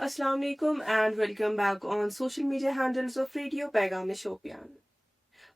السلام علیکم and welcome back on social media handles of radio پیغام شوپیان.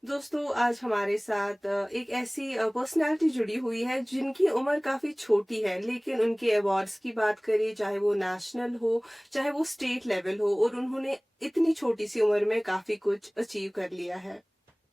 دوستو آج ہمارے ساتھ ایک ایسی پرسنالٹی جڑی ہوئی ہے جن کی عمر کافی چھوٹی ہے، لیکن ان کے ایوارڈز کی بات کریں چاہے وہ نیشنل ہو چاہے وہ اسٹیٹ لیول ہو، اور انہوں نے اتنی چھوٹی سی عمر میں کافی کچھ اچیو کر لیا ہے.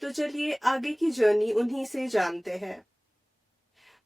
تو چلیے آگے کی جرنی انہی سے جانتے ہیں.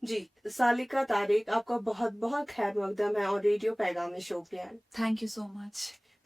جی سالکہ طارق، آپ کا بہت بہت خیر مقدم ہے اور ریڈیو پیغام شوپیان. تھینک یو سو مچ.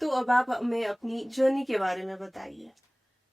تو اب آپ ہمیں اپنی جرنی کے بارے میں بتائیے.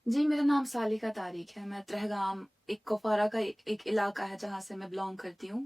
جی میرا نام سالکہ طارق ہے. میں ترہگام ایک کپوارہ کا ایک علاقہ ہے جہاں سے میں بلانگ کرتی ہوں.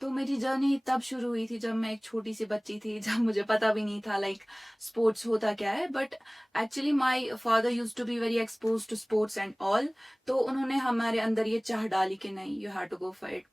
تو میری جرنی تب شروع ہوئی تھی جب میں ایک چھوٹی سی بچی تھی، جب مجھے پتا بھی نہیں تھا اسپورٹس ہوتا کیا ہے. But actually my father use to be very expose to sports and all. تو انہوں نے ہمارے اندر یہ چاہ ڈالی کہ نہیں، you have to go for it.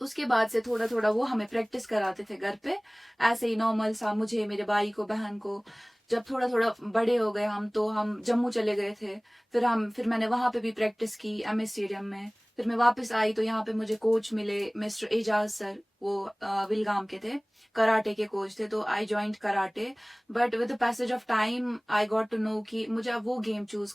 اس کے بعد سے تھوڑا تھوڑا وہ ہمیں پریکٹس کراتے تھے گھر پہ، ایسے ہی نارمل سا. مجھے، میرے بھائی کو، بہن کو. جب تھوڑا تھوڑا بڑے ہو گئے تو ہم جموں چلے گئے تھے. پھر میں نے وہاں پہ بھی پریکٹس کی ایم اے اسٹیڈیم میں. پھر میں واپس آئی تو یہاں پہ مجھے کوچ ملے مسٹر اعجاز سر. وہ ولگام کے تھے، کراٹے کے کوچ تھے. تو I joined karate. But with the passage of time I got to know کہ مجھے اب وہ گیم چوز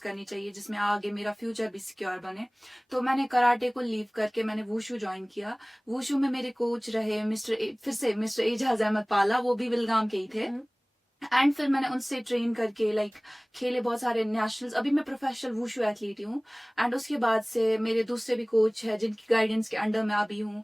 کرنی چاہیے جس میں آگے میرا فیوچر بھی سیکیور بنے. تو میں نے کراٹے کو لیو کر کے میں نے ووشو جوائن کیا. ووشو میں میرے کوچ رہے مسٹر اعجاز احمد پالا، وہ بھی ولگام کے ہی تھے. اینڈ پھر میں نے ان سے ٹرین کر کے کھیلے بہت سارے نیشنلز. ابھی میں پروفیشنل ووشو ایتھلیٹ ہوں. اینڈ اس کے بعد سے میرے دوسرے بھی کوچ ہیں جن کی گائیڈنس کے انڈر میں ابھی ہوں،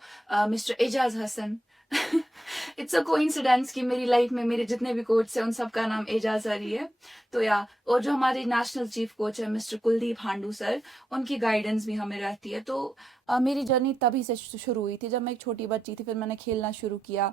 mister Ejaz Hassan. It's a coincidence کہ میری لائف میں میرے جتنے بھی کوچ ہیں ان سب کا نام اعجاز سر ہی ہے. تو اور جو ہمارے نیشنل چیف کوچ ہے مسٹر کلدیپ ہانڈو سر، ان کی گائیڈنس بھی ہمیں رہتی ہے. تو میری جرنی تبھی سے شروع ہوئی تھی جب میں ایک چھوٹی بچی تھی. پھر میں نے کھیلنا شروع کیا.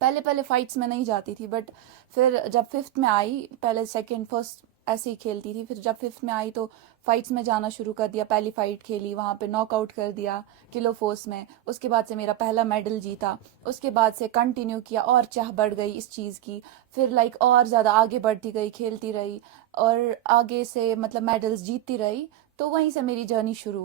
پہلے فائٹس میں نہیں جاتی تھی، بٹ پھر جب ففتھ میں آئی، پہلے سیکنڈ فرسٹ ایسے ہی کھیلتی تھی. پھر جب ففتھ میں آئی تو فائٹس میں جانا شروع کر دیا. پہلی فائٹ کھیلی، وہاں پہ ناک آؤٹ کر دیا کلو فورس میں. اس کے بعد سے میرا پہلا میڈل جیتا. اس کے بعد سے کنٹینیو کیا اور چاہ بڑھ گئی اس چیز کی. پھر اور زیادہ آگے بڑھتی گئی، کھیلتی رہی اور آگے سے میڈلز جیتتی رہی. تو وہیں سے میری جرنی شروع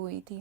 ہوئی تھی.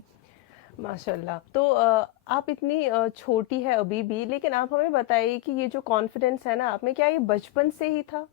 ماشاء اللہ. تو آپ اتنی چھوٹی ہے ابھی بھی، لیکن آپ ہمیں بتائیے کہ یہ جو کانفیڈینس ہے نا آپ میں، کیا یہ بچپن سے ہی تھا؟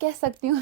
کہہ سکتی ہوں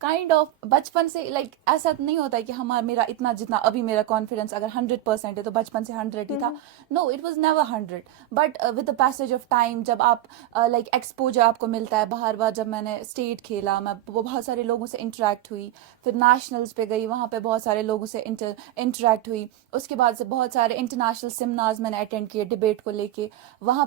کائنڈ آف بچپن سے. ایسا نہیں ہوتا ہے کہ میرا اتنا جتنا ابھی میرا کانفیڈینس اگر 100% ہے تو بچپن سے 100 ہی تھا. No, it was never 100. But with the passage of time جب آپ ایکسپوجر آپ کو ملتا ہے باہر باہر. جب میں نے اسٹیٹ کھیلا، میں بہت سارے لوگوں سے انٹریکٹ ہوئی. پھر نیشنلز پہ گئی، وہاں پہ بہت سارے لوگوں سے انٹریکٹ ہوئی. اس کے بعد سے بہت سارے انٹرنیشنل سیمنارز میں نے اٹینڈ کیے ڈبیٹ کو لے کے. وہاں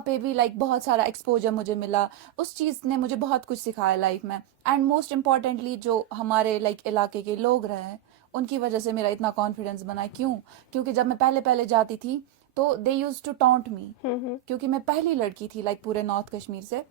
پہ بھی بہت سارا ایکسپوجر مجھے ملا. اس چیز نے مجھے بہت کچھ سکھایا لائف میں. اینڈ موسٹ امپورٹنٹلی جو ہمارے علاقے کے لوگ رہے ہیں ان کی وجہ سے میرا اتنا کانفیڈینس بنا ہے. کیونکہ جب میں پہلے جاتی تھی تو دے یوز ٹو ٹانٹ می، کیونکہ میں پہلی لڑکی تھی پورے نارتھ کشمیر سے.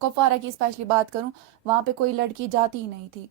کپوارہ کی اسپیشلی بات کروں، وہاں پہ کوئی لڑکی جاتی ہی نہیں تھی.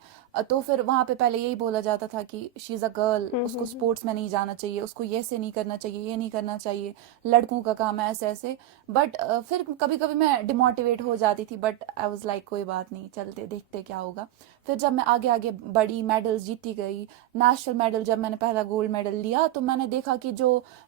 تو پھر وہاں پہ پہلے یہی بولا جاتا تھا کہ شی از اے گرل، اس کو اسپورٹس میں نہیں جانا چاہیے، اس کو یہ سے نہیں کرنا چاہیے، یہ نہیں کرنا چاہیے، لڑکوں کا کام ہے ایسے. بٹ پھر کبھی کبھی میں ڈیموٹیویٹ ہو جاتی تھی. بٹ آئی واز کوئی بات نہیں، چلتے دیکھتے کیا ہوگا. پھر جب میں آگے بڑی، میڈلز جیتی گئی. نیشنل میڈل جب میں نے پہلا گولڈ میڈل لیا تو میں نے دیکھا کہ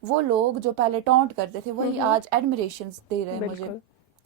وہ لوگ جو پہلے ٹونٹ کرتے تھے وہی آج ایڈمیریشنز دے رہے ہیں مجھے.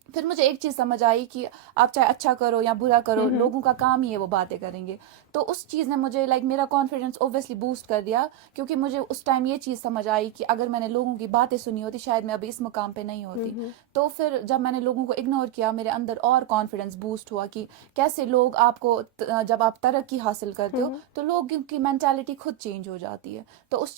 پھر مجھے ایک چیز سمجھ آئی کہ آپ چاہے اچھا کرو یا برا کرو، لوگوں کا کام ہی ہے وہ باتیں کریں گے. تو اس چیز نے مجھے میرا کانفیڈینس اوبویسلی بوسٹ کر دیا، کیونکہ مجھے اس ٹائم یہ چیز سمجھ آئی کہ اگر میں نے لوگوں کی باتیں سنی ہوتی شاید میں ابھی اس مقام پہ نہیں ہوتی. تو پھر جب میں نے لوگوں کو اگنور کیا، میرے اندر اور کانفیڈینس بوسٹ ہوا کہ کیسے لوگ آپ کو، جب آپ ترقی حاصل کرتے ہو تو لوگوں کی مینٹالٹی خود چینج ہو جاتی ہے. تو اس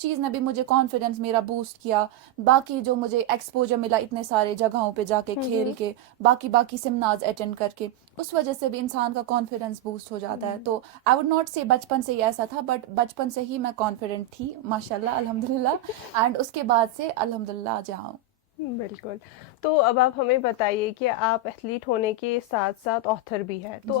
چیز نے بھی مجھے کانفیڈینس میرا بوسٹ کیا. باقی جو مجھے ایکسپوجر ملا اتنے سارے جگہوں پہ جا کے کھیل کے، باقی سیمنارز اٹینڈ کر کے، اس وجہ سے بھی انسان کا کانفیڈینس بوسٹ ہو جاتا ہے. تو آئی ووڈ ناٹ سے بچپن سے ہی ایسا تھا، بٹ بچپن سے ہی میں کانفیڈنٹ تھی ماشاء اللہ الحمد للہ. اینڈ اس کے بعد سے الحمد للہ جہاں ہوں. بالکل. تو اب آپ ہمیں بتائیے کہ آپ ایتھلیٹ ہونے کے ساتھ ساتھ آتھر بھی ہے، تو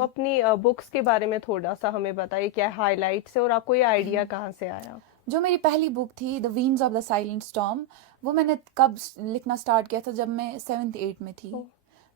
اپنی بکس کے بارے میں تھوڑا سا ہمیں بتائیے، کیا ہائی لائٹس ہے اور آپ کو یہ آئیڈیا کہاں سے آیا؟ جو میری پہلی بک تھی the veins of the silent storm, وہ میں نے کب لکھنا اسٹارٹ کیا تھا جب میں 7th 8th میں تھی.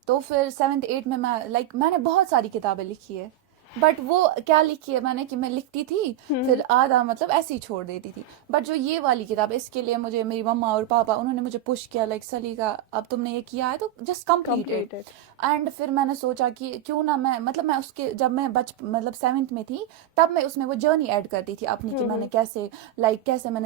تو پھر 7th 8th میں میں نے بہت ساری کتابیں لکھی ہے. بٹ وہ کیا لکھی ہے میں نے کہ میں لکھتی تھی پھر آدھا مطلب ایسے ہی چھوڑ دیتی تھی. بٹ جو یہ والی کتاب اس کے لیے مجھے میری مما اور پاپا انہوں نے مجھے پش کیا لائک سلیقہ اب تم نے یہ کیا ہے تو جسٹ کمپلیٹ اٹ. اینڈ پھر میں نے سوچا کہ کیوں نہ میں مطلب میں اس کے جب میں مطلب 7th میں تھی تب میں اس میں وہ جرنی ایڈ کرتی تھی اپنی کہ میں نے کیسے میں نے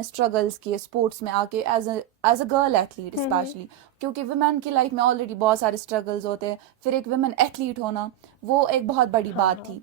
اسٹرگلس کیے اسپورٹس میں آ کے as a girl athlete especially, کیونکہ ویمن کی لائف میں آلریڈی بہت سارے اسٹرگلز ہوتے ہیں, پھر ایک ویمن ایتھلیٹ ہونا وہ ایک بہت بڑی بات تھی.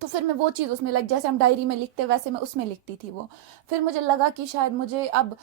تو پھر میں وہ چیز اس میں جیسے ہم ڈائری میں لکھتے ویسے میں اس میں لکھتی تھی وہ. پھر مجھے لگا کہ شاید مجھے اب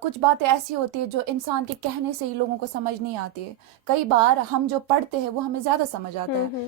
کچھ باتیں ایسی ہوتی ہے جو انسان کے کہنے سے ہی لوگوں کو سمجھ نہیں آتی ہے. کئی بار ہم جو پڑھتے ہیں وہ ہمیں زیادہ سمجھ آتا ہے.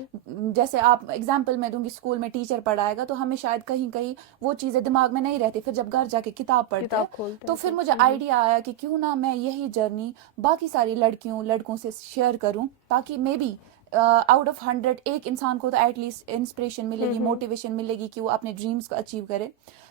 جیسے آپ ایگزامپل میں دوں گی, اسکول میں ٹیچر پڑھائے گا تو ہمیں شاید کہیں کہیں وہ چیزیں دماغ میں نہیں رہتی, پھر جب گھر جا کے کتاب پڑھتے ہیں تو پھر مجھے آئیڈیا آیا کہ کیوں نہ میں یہی جرنی باقی ساری لڑکوں سے شیئر کروں, تاکہ مے بی آؤٹ آف 100 ایک انسان کو تو ایٹ لیسٹ انسپریشن ملے گی, موٹیویشن ملے گی کہ وہ اپنے ڈریمز کو اچیو کرے.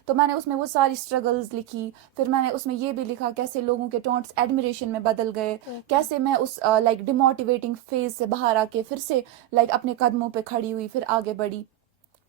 تو میں نے اس میں وہ ساری اسٹرگلز لکھی. پھر میں نے اس میں یہ بھی لکھا کیسے لوگوں کے ٹونٹس ایڈمیریشن میں بدل گئے, کیسے میں اس لائک ڈیموٹیویٹنگ فیز سے باہر آ کے پھر سے لائک اپنے قدموں پہ کھڑی ہوئی, پھر آگے بڑھی,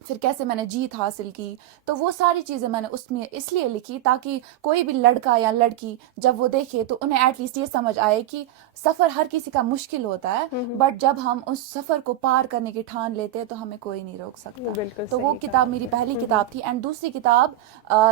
پھر کیسے میں نے جیت حاصل کی. تو وہ ساری چیزیں میں نے اس میں اس لیے لکھی تاکہ کوئی بھی لڑکا یا لڑکی جب وہ دیکھے تو انہیں ایٹ لیسٹ یہ سمجھ آئے کہ سفر ہر کسی کا مشکل ہوتا ہے, بٹ جب ہم اس سفر کو پار کرنے کی ٹھان لیتے ہیں تو ہمیں کوئی نہیں روک سکتا. تو وہ کتاب میری پہلی کتاب تھی. اینڈ دوسری کتاب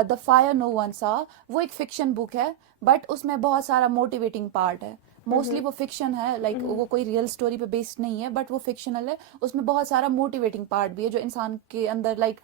دا فائر نو ون سا, وہ ایک فکشن بک ہے بٹ اس میں بہت سارا موٹیویٹنگ پارٹ ہے. موسٹلی وہ فکشن ہے, لائک وہ کوئی ریئل اسٹوری پہ بیسڈ نہیں ہے بٹ وہ فکشنل ہے. اس میں بہت سارا موٹیویٹنگ پارٹ بھی ہے جو انسان کے اندر لائک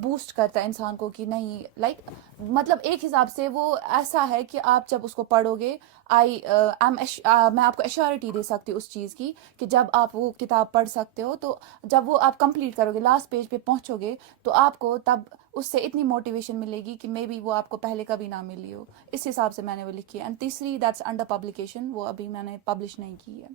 بوسٹ کرتا ہے انسان کو کہ نہیں لائک مطلب ایک حساب سے وہ ایسا ہے کہ آپ جب اس کو پڑھو گے میں آپ کو ایشورٹی دے سکتی ہوں اس چیز کی کہ جب آپ وہ کتاب پڑھ سکتے ہو تو جب وہ آپ کمپلیٹ کرو گے لاسٹ پیج پہ پہنچو گے تو آپ کو تب اس سے اتنی موٹیویشن ملے گی کہ مے بی وہ آپ کو پہلے کبھی نہ ملی ہو. اس حساب سے میں نے وہ لکھی ہے. اینڈ تیسری دیٹس انڈر پبلیکیشن, وہ ابھی میں نے پبلش نہیں کی ہے.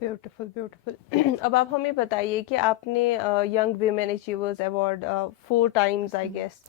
Beautiful beautiful. اب آپ ہمیں بتائیے کہ آپ نے young women achievers award 4 times I guess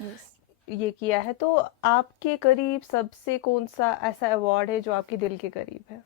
یہ کیا ہے, تو آپ کے قریب سب سے کون سا ایسا ایوارڈ ہے جو آپ کے دل کے قریب ہے؟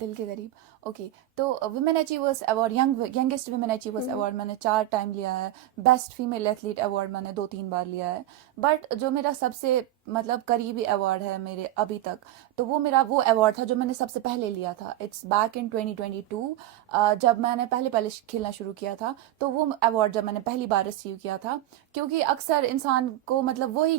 دل کے قریب اوکے. تو women achievers award youngest women achievers award میں نے 4 ٹائم لیا ہے. بیسٹ فیمیل ایتھلیٹ ایوارڈ میں نے 2-3 بار لیا ہے. بٹ جو میرا سب سے مطلب قریبی ایوارڈ ہے میرے ابھی تک, تو وہ میرا وہ ایوارڈ تھا جو میں نے سب سے پہلے لیا تھا. اٹس بیک ان 2022 جب میں نے پہلے کھیلنا شروع کیا تھا. تو وہ ایوارڈ جب میں نے پہلی بار ریسیو کیا تھا, کیونکہ اکثر انسان کو مطلب وہی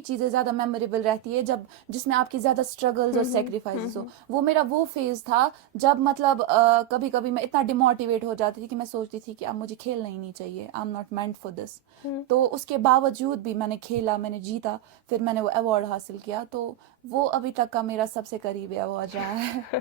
چیزیں زیادہ میموریبل رہتی ہے جس میں آپ کی زیادہ اسٹرگلز اور سیکریفائسز ہو. وہ میرا وہ فیز تھا جب مطلب کبھی کبھی میں اتنا ڈیموٹیویٹ ہو جاتی تھی کہ میں سوچتی تھی کہ اب مجھے کھیلنا ہی نہیں چاہیے, I am not meant for this. تو اس کے باوجود بھی میں نے کھیلا, میں نے جیتا, پھر میں نے وہ ایوارڈ حاصل کیا. تو وہ ابھی تک کا میرا سب سے قریبی ایوارڈ رہا ہے.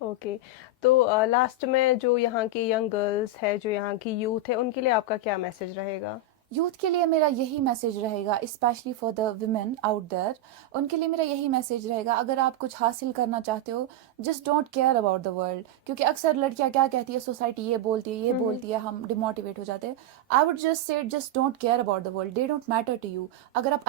اوکے. تو لاسٹ میں جو یہاں کی ینگ گرلز ہے, جو یہاں کی یوتھ ہے, ان کے لیے آپ کا کیا میسج رہے گا؟ یوتھ کے لیے میرا یہی میسج رہے گا, especially for the women out there. ان کے لیے میرا یہی میسج رہے گا, اگر آپ کچھ حاصل کرنا چاہتے ہو just don't care about the world. کیونکہ اکثر لڑکیاں کیا کہتی ہے, سوسائٹی یہ بولتی ہے, ہم ڈیموٹیویٹ ہو جاتے ہیں. I would just say just don't care about the world, they don't matter to you. اگر آپ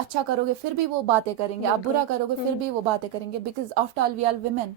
اچھا کرو گے پھر بھی وہ باتیں کریں گے, آپ برا کرو گے پھر بھی وہ باتیں کریں گے, because after all we are women,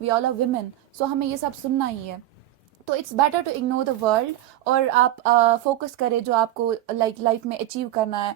we all are women. So ہمیں یہ سب سننا ہی ہے. تو it's better to ignore the world, اور آپ فوکس کریں جو آپ کو لائف میں اچیو کرنا ہے,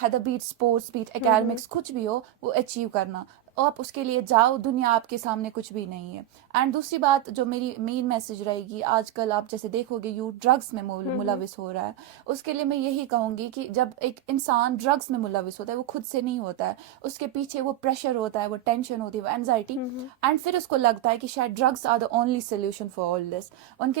ہیدر بیٹ اسپورٹس بیٹ اکیڈمکس کچھ بھی ہو وہ اچیو کرنا. آپ اس کے لیے جاؤ, دنیا آپ کے سامنے کچھ بھی نہیں ہے. اینڈ دوسری بات جو میری مین میسج رہے گی, آج کل آپ جیسے دیکھو گے یوتھ ڈرگس میں ملوث ہو رہا ہے. اس کے لیے میں یہی کہوں گی کہ جب ایک انسان ڈرگس میں ملوث ہوتا ہے وہ خود سے نہیں ہوتا ہے, اس کے پیچھے وہ پریشر ہوتا ہے, وہ ٹینشن ہوتی ہے, وہ اینزائٹی, اینڈ پھر اس کو لگتا ہے کہ شاید drugs are the only solution for all this. ان کے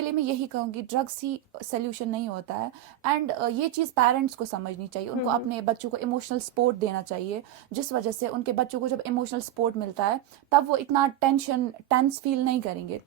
لیے میں یہی کہوں گی ڈرگس ہی سلیوشن نہیں ہوتا ہے. اینڈ یہ چیز پیرنٹس کو سمجھنی چاہیے, ان کو اپنے بچوں کو ایموشنل سپورٹ دینا چاہیے, جس وجہ سے ان کے بچوں کو جب ایموشنل سپورٹ ملتا ہے تب وہ اتنا ٹینس فیل نہیں کریں گے.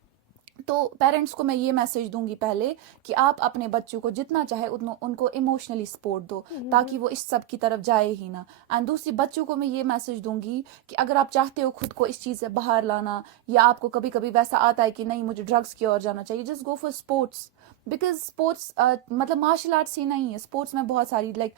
تو پیرنٹس کو میں یہ میسج دوں گی پہلے کہ آپ اپنے بچوں کو جتنا چاہے اتنا ان کو ایموشنلی سپورٹ دو, تاکہ وہ اس سب کی طرف جائے ہی نہ. اینڈ دوسری بچوں کو میں یہ میسج دوں گی کہ اگر آپ چاہتے ہو خود کو اس چیز سے باہر لانا, یا آپ کو کبھی کبھی ویسا آتا ہے کہ نہیں مجھے ڈرگس کی اور جانا چاہیے, just go for sports. Because sports مطلب مارشل آرٹس ہی نہیں ہے, اسپورٹس میں بہت ساری لائک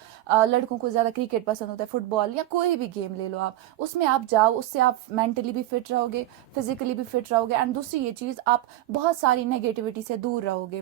لڑکوں کو زیادہ کرکٹ پسند ہوتا ہے, فٹ بال یا کوئی بھی گیم لے لو آپ, اس میں آپ جاؤ, اس سے آپ مینٹلی بھی فٹ رہو گے, فزیکلی بھی فٹ رہو گے. اینڈ دوسری یہ چیز آپ بہت ساری نیگیٹیوٹی سے دور رہو گے.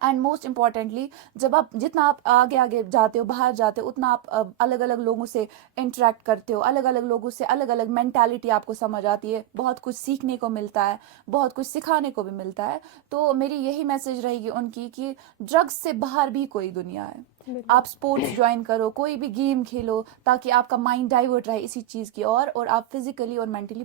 اینڈ موسٹ امپورٹنٹلی جب آپ جتنا آپ آگے آگے جاتے ہو باہر جاتے ہو اتنا آپ الگ الگ لوگوں سے انٹریکٹ کرتے ہو, الگ الگ لوگوں سے الگ الگ مینٹیلٹی آپ کو سمجھ آتی ہے, بہت کچھ سیکھنے کو ملتا ہے, بہت کچھ سکھانے کو بھی ملتا ہے. تو میری یہی میسج رہے گی ان کی کہ ڈرگس سے باہر بھی کوئی دنیا ہے. آپ اسپورٹس جوائن کرو, کوئی بھی گیم کھیلو تاکہ آپ کا مائنڈ ڈائیورٹ رہے اسی چیز کی اور آپ فزیکلی اور مینٹلی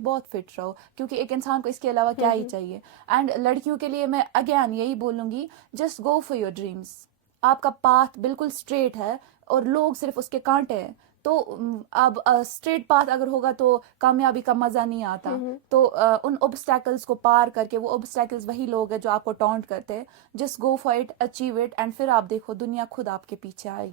بہت فٹ رہو, کیونکہ ایک انسان کو اس کے علاوہ کیا ہی چاہیے. اینڈ لڑکیوں کے لیے میں اگین یہی بولوں گی, just go for your dreams. آپ کا پاتھ بالکل اسٹریٹ ہے اور لوگ صرف اس کے کانٹے ہیں. تو اب اسٹریٹ پاتھ اگر ہوگا تو کامیابی کا مزہ نہیں آتا. تو ان اوبسٹیکلس کو پار کر کے, وہ اوبسٹیکلس وہی لوگ ہیں جو آپ کو ٹانٹ کرتے ہیں, just go for it, achieve it, and پھر آپ دیکھو دنیا خود آپ کے پیچھے آئے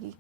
گی.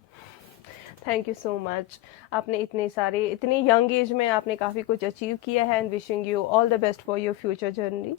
تھینک یو سو مچ. آپ نے اتنی ینگ ایج میں آپ نے کافی کچھ اچیو کیا ہے, and wishing you all the best for your future journey.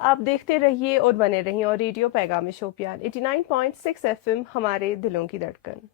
آپ دیکھتے رہیے اور بنے رہیے اور ریڈیو پیغام شوپیان 89.6 FM ہمارے دلوں کی دھڑکن.